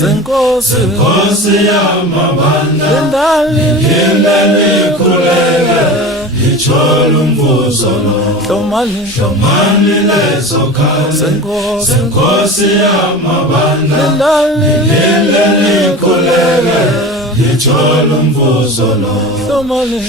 Zenkosi yamabandla likhuleke ithole umvuzo lo hlomani lezokhali zenkosi yamabandla likhuleke ithole umvuzo lo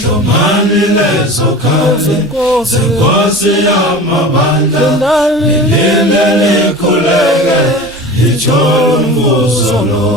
hlomani lezokhali zenkosi yamabandla likhuleke ithole umvuzo lo.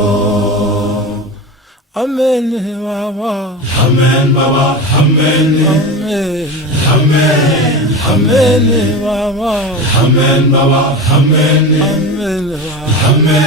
Amen Baba, amen Baba, amen, amen, amen, amen Baba, amen Baba, amen, amen, amen,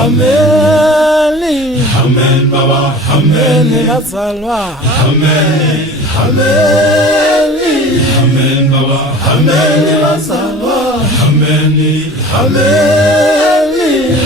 amen, amen Baba, amen, Nazalwa, amen, amen, amen Baba, amen, Nazalwa, amen, amen,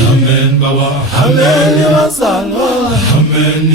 amen Baba, amen, Nazalwa. Amen,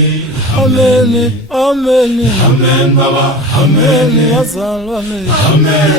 amen, amen, amen, Baba, amen, Yazalwane, amen,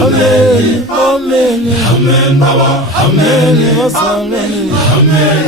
amen, amen, amen, Baba, amen, Yazalwane, amen,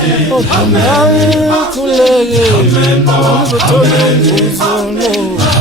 amen, kulege, amen, Baba, amen, Uzolo,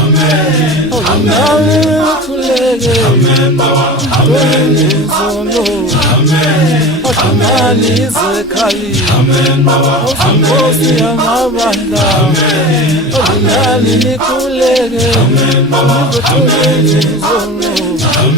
amen, amen, kulege, amen, Baba, amen, Uzolo, amen, amen, Izekali, amen, Baba, amen, Yamabanda, amen, Nikulege, amen, Baba, amen, amen,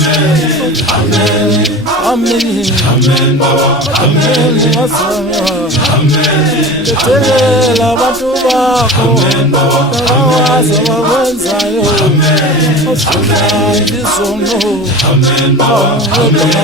amen, amen, Baba, amen, amen, tetelela abantu bakho, abawazi abakwenzayo, osifuna izono, amen, Baba, amen,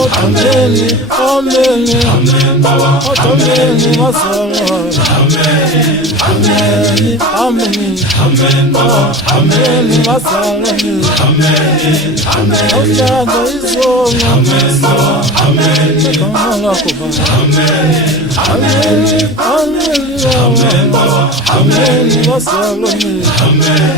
amen, amen, amen, Baba, amen, amen,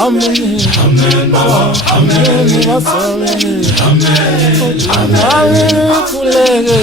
amen, amen, Baba, amen, amen,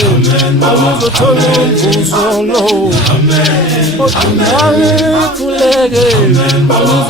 amen, awuthanda izono, amen, Baba, amen, amen, amen,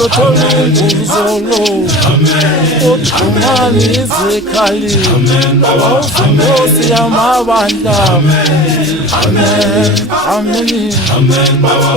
amen, Baba, amen, amen, Baba,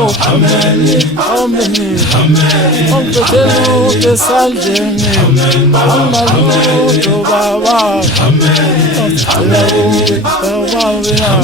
amen,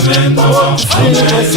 amen, Baba, amen,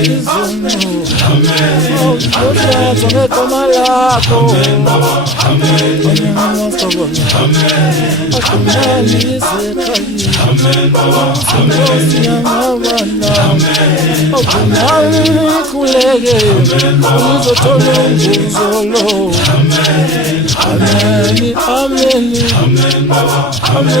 amen, Baba, amen, amen, amen, amen,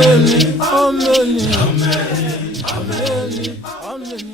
amen, amen,